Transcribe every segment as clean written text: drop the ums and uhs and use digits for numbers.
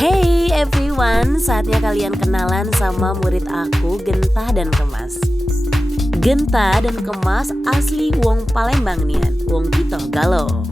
Hey everyone, saatnya kalian kenalan sama murid aku, Genta dan Kemas. Genta dan Kemas asli wong Palembang nian, wong kita Galo.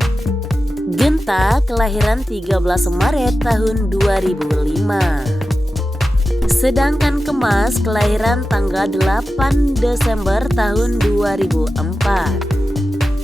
Genta kelahiran 13 Maret tahun 2005. Sedangkan Kemas kelahiran tanggal 8 Desember tahun 2004.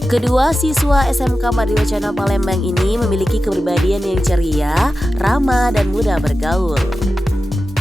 Kedua siswa SMK Madiwacana Palembang ini memiliki kepribadian yang ceria, ramah, dan mudah bergaul.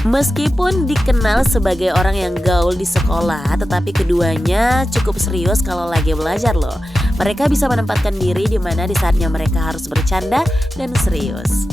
Meskipun dikenal sebagai orang yang gaul di sekolah, tetapi keduanya cukup serius kalau lagi belajar loh. Mereka bisa menempatkan diri di mana di saatnya mereka harus bercanda dan serius.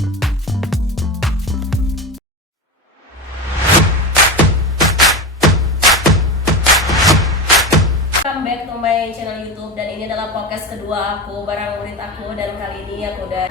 Welcome back to my channel YouTube, dan ini adalah podcast kedua aku bareng murid aku, dan kali ini aku udah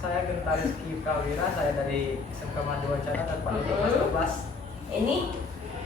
saya Genta Rizky Prawira, saya dari SMK Madiwacana dan Pak kelas 12. Ini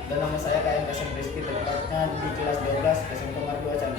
Dan nama saya KM Rizky, tempatnya di kelas 12 SMK Madiwacana.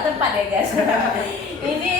tempat ya guys. Ini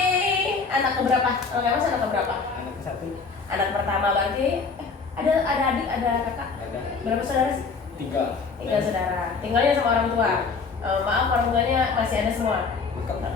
anak keberapa? Oke, Mas, anak keberapa? Anak ke-1. Anak pertama berarti ada adik, ada kakak. Ada Berapa saudara sih? 3. 3 saudara. Tinggalnya sama orang tua. Maaf, orang tuanya masih ada semua.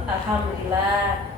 Alhamdulillah.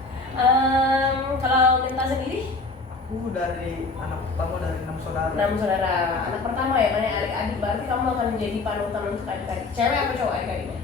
Kalau Genta sendiri? Aku dari anak pertama dari 6 saudara. 6 saudara. Anak pertama ya, banyak adik-adik. Berarti kamu akan menjadi panutan untuk adik-adik. Cewek apa cowok adik-adiknya?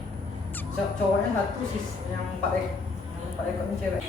Cowoknya 1 sih, yang 4 ekor ini cewek.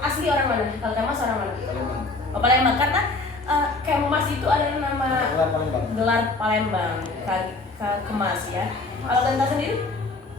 Asli orang mana? Kalau Kemas orang mana? Palembang. Oh, Palembang. Karena Kemas itu adalah nama Palembang. gelar Palembang. Kemas ya. Kalau Genta sendiri?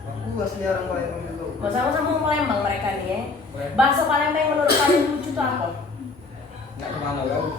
Aku asli orang Palembang juga. Sama-sama Palembang mereka nih ya. Bahasa Palembang yang menurut kalian lucu tuh apa? Nggak kemana kau?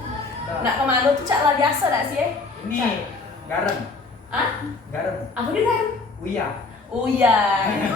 Nak kemana tuh cak lah biasa dak sih ya? Ini garam. Hah? Garam. Apa dia kan? Uya. Uya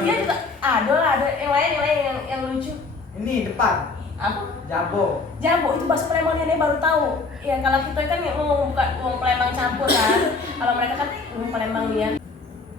juga ada yang lain yang lucu. Ini depan. Apa? Jabo. Jabo itu bahasa Palembang ini baru tahu. Ya kalau kita kan yang bukan Palembang campur kan. Kalau mereka kan Palembang dia.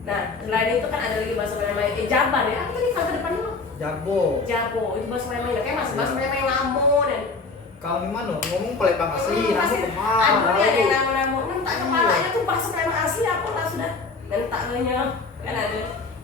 Nah, selain itu kan ada lagi bahasa Palembang Jabar ya. Apa tadi kalau ke depan dulu? Jabo. Jabo itu bahasa Palembang ya. Kayak bahasa Palembang yang lamun dan Kau gimana? Ngomong Palembang asli, namu kemana? aduh ya ada yang lamun-lamun. Nentak kepalanya tuh bahasa Palembang asli apa lah sudah. Nentaknya kan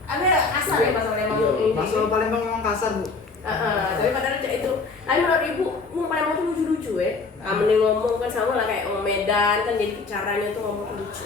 ada kasar ya bahasa Palembang ini. Bahasa Palembang memang kasar, Bu. Tapi padahal itu. Tapi menurut ibu, Palembang tuh lucu-lucu ya. Mending ngomong kan sama lah kayak ngomong Medan kan, jadi caranya tuh ngomong lucu.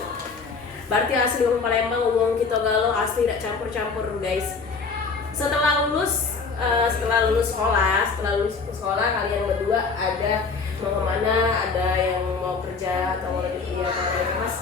Berarti asli orang Palembang, ngomong kita Galo asli, tidak campur-campur guys. Setelah lulus sekolah kalian berdua ada mau kemana? Ada yang mau kerja atau mau lanjut kuliah atau apa, Mas?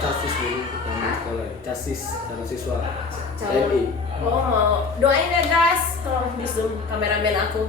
Casis dulu pertama sekolah, casis calon siswa Calon. TNI. Oh, mau doain ya guys, tolong di zoom kameramen aku.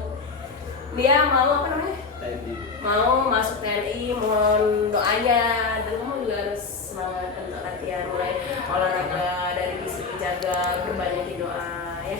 Dia mau apa namanya? TNI. Mau masuk TNI, mohon doanya, dan kamu juga harus semangat untuk latihan, mulai olahraga dari fisik dijaga, berbanyak doa ya.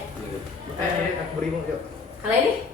Aku Brimo, yuk. Kalau ini?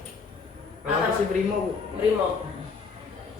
Kalau aku sih Brimo, Bu. Brimo.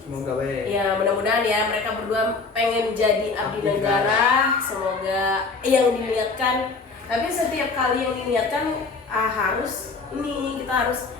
Semoga baik. Ya mudah-mudahan ya mereka berdua pengen jadi abdi negara, semoga yang diniatkan. Tapi setiap kali yang diniatkan harus kita harus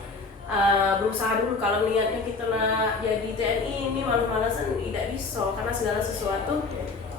berusaha dulu. Kalau niatnya kita nak jadi TNI ini malas-malasan tidak bisa, karena segala sesuatu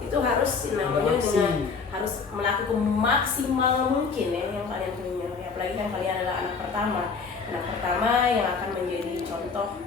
itu harus namanya dengan harus melakukan maksimal mungkin ya yang kalian punya. Apalagi kan kalian adalah anak pertama yang akan menjadi contoh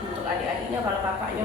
untuk adik-adiknya. Kalau kakaknya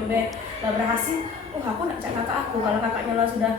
lah berhasil, aku nak cak kakak aku. Kalau kakaknya lah sudah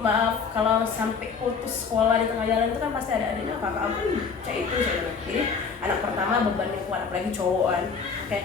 maaf kalau sampai putus sekolah di tengah jalan itu kan pasti ada adiknya, kakak aku cak itu saya bilang. Jadi anak pertama bebannya kuat, apalagi cowok kan. Oke.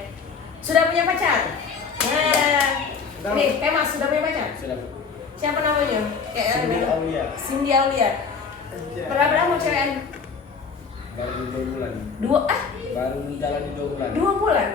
Sudah punya pacar? Nah, nih Kemas sudah punya pacar? Sudah. Siapa namanya? Cindy Aulia. Cindy Aulia. Berapa lama cewek? Baru 2 bulan. Baru jalan 2 bulan. 2 bulan?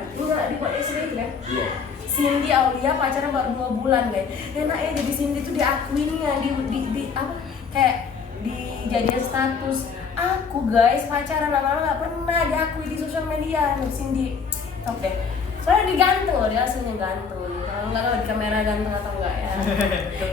Dibuat SD itu kan? Iya. Cindy Aulia pacaran baru 2 bulan guys. Enak ya jadi Cindy itu diakuin ya di apa kayak dijadiin status. Aku guys pacaran lama-lama nggak pernah diakui di sosial media. Cindy top deh. Soalnya digantung loh, dia aslinya gantung. Kalau nggak tahu di kamera gantung atau enggak ya.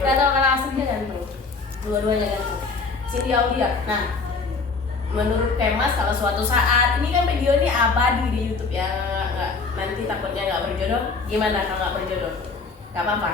Nggak tahu kalau aslinya gantung. Dua-duanya gantung. Cindy Aulia. Nah, menurut Kemas kalau suatu saat ini kan video ini abadi di YouTube ya, nggak nanti takutnya nggak berjodoh, gimana kalau nggak berjodoh? Nggak apa-apa.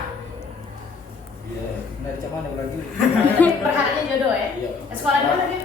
Iya, dari cak mana lagi? Tapi berharapnya jodoh ya? Iya. Sekolah di mana dia?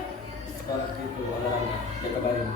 Sekolah gitu, olahraga, jaga baring.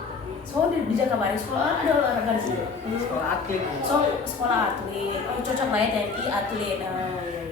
So di Jakabaring sekolah ada olahraga di sini. Sekolah atlet. So sekolah atlet, oh cocok lah ya TNI atlet. Nah, iya.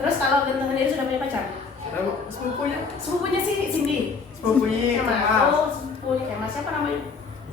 Terus kalau Genta sendiri sudah punya pacar? Sudah bu, sepupunya. Sepupunya sih Cindy. Sepupunya Kemas. Kemas. Oh sepupunya Kemas. Siapa namanya?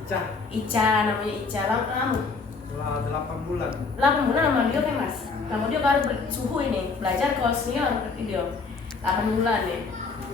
Ica. Ica, namanya Ica. Kamu? Setelah 8 bulan. 8 bulan sama dia Kemas. Sama dia baru suhu ini belajar ke senior video. 8 bulan ya.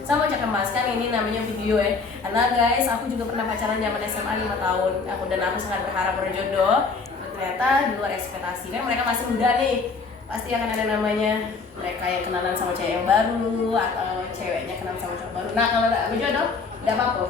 Sama cak Kemas kan ini namanya video ya. Karena guys, aku juga pernah pacaran zaman SMA 5 tahun. Aku sangat berharap berjodoh. Ternyata di luar ekspektasi kan mereka masih muda nih. Pasti akan ada namanya mereka yang kenalan sama cewek yang baru atau ceweknya kenalan sama cowok baru. Nah kalau nggak berjodoh, nggak apa-apa.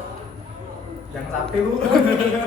Jangan sampai bu.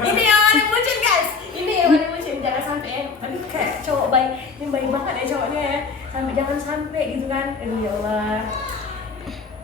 Ini yang paling bucin guys. Ini yang paling bucin, jangan sampai ya. Tapi kayak cowok baik, ini baik banget ya cowoknya ya. Sampai jangan sampai gitu kan. Aduh ya Allah.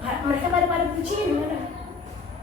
Mereka pada bucin gimana?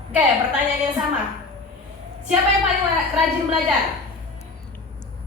Oke, pertanyaan yang sama. Siapa yang paling rajin belajar?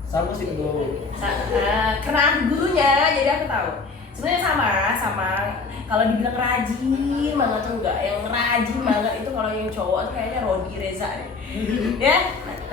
Sama sih kedua. Karena aku gurunya, jadi aku tahu. Sebenarnya sama. Kalau dibilang rajin banget tuh enggak. Yang rajin banget itu kalau yang cowok tuh kayaknya Rodi Reza deh. Ya,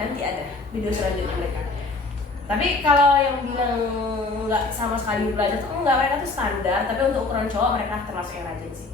nanti ada video selanjutnya mereka. Tapi kalau yang bilang nggak sama sekali belajar tuh enggak, mereka tuh standar. Tapi untuk ukuran cowok mereka termasuk yang rajin sih.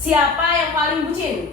Siapa yang paling bucin?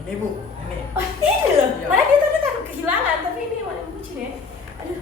Ini bu, ini. Oh ini loh, Iya. malah dia tadi takut kehilangan, tapi ini yang paling bucin ya. Aduh.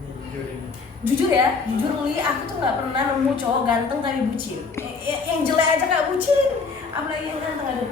Ini jujur ini. Jujur ya, jujur Li, aku tuh nggak pernah nemu cowok ganteng tapi bucin. Yang jelek aja nggak bucin, apalagi yang ganteng. Aduh,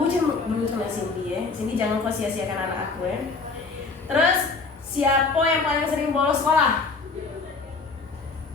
bucin dulu sama Cindy ya. Cindy jangan kau sia-siakan anak aku ya. Terus siapa yang paling sering bolos sekolah?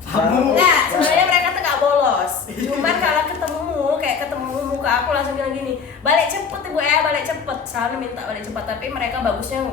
Kamu. Nah, sebenarnya mereka tuh nggak bolos. Cuman kalau ketemu muka aku langsung bilang gini, balik cepet ibu ya, balik cepet. Selalu minta balik cepet, tapi mereka bagusnya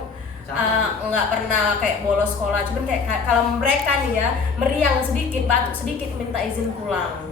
nggak pernah kayak bolos sekolah. Cuman kayak kalau mereka nih ya meriang sedikit, batuk sedikit, minta izin pulang.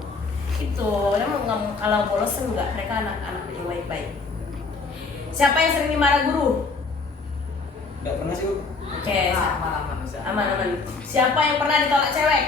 Itu, emang kalau bolos enggak, mereka anak-anak yang baik-baik. Siapa yang sering dimarahi guru? Nggak pernah sih bu. Oke, Aman. aman. Siapa yang pernah ditolak cewek?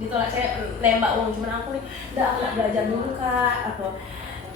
Ditolak cewek, nembak uang, cuman aku nih aku nggak belajar dulu kak, apa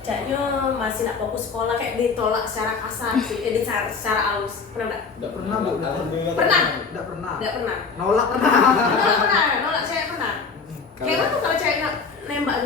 caknya masih nak fokus sekolah, kayak ditolak secara kasar sih, secara halus. Pernah nggak? Nggak pernah bu. Alhamdulillah. Pernah? Tidak pernah. Nggak pernah. Nolak pernah. Nolak cewek pernah. Kayak mana kalau cewek nembak?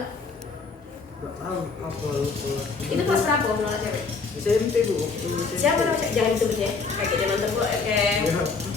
Nggak tahu apa lupa. Itu kelas berapa nolak cewek? SMP bu. Siapa nama cewek? Jangan disebut ya. Kayak zaman terbuka. Oke.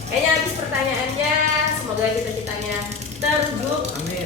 Kayaknya habis pertanyaannya. Semoga cita-citanya terwujud. Amin.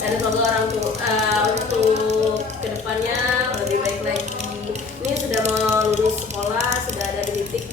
Dan semoga orang tua untuk kedepannya lebih baik lagi. Ini sudah mau lulus sekolah, sudah ada di titik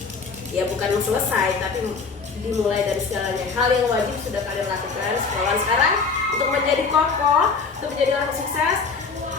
ya bukan selesai tapi dimulai dari segalanya. Hal yang wajib sudah kalian lakukan sekolah sekarang untuk menjadi kokoh, untuk menjadi orang sukses.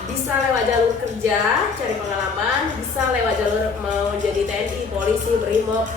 Bisa lewat jalur kerja, cari pengalaman, bisa lewat jalur mau jadi TNI, polisi, BRIMOB,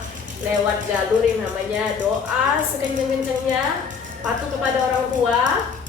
lewat jalur yang namanya doa sekenceng-kencengnya, patuh kepada orang tua,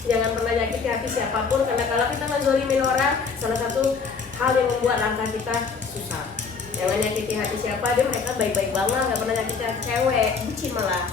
jangan pernah nyakiti hati siapapun, karena kalau kita ngezolimin orang, salah satu hal yang membuat langkah kita susah. Jangan nyakiti hati siapa, dia mereka baik-baik banget, nggak pernah nyakiti hati cewek, bucin malah.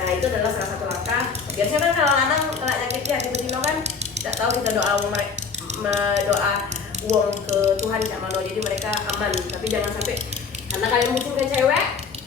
Nah itu adalah salah satu langkah. Biasanya kan kalau anak nggak nyakiti hati betina kan, nggak tahu kita doa uang ke Tuhan Cak Mano, jadi mereka aman. Tapi jangan sampai karena kalian bucinkan cewek,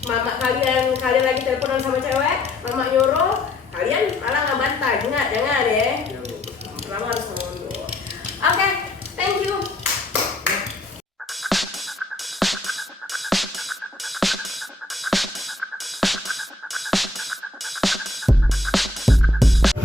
mama kalian lagi teleponan sama cewek, mama nyuruh, kalian malah nggak bantah. Jangan ya. Pertama harus ngomong dulu. Oke, thank you.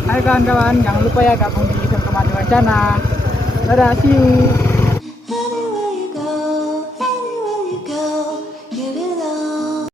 Hai kawan-kawan, jangan lupa ya gabung di Kemajuan Wacana. Dadah, see you.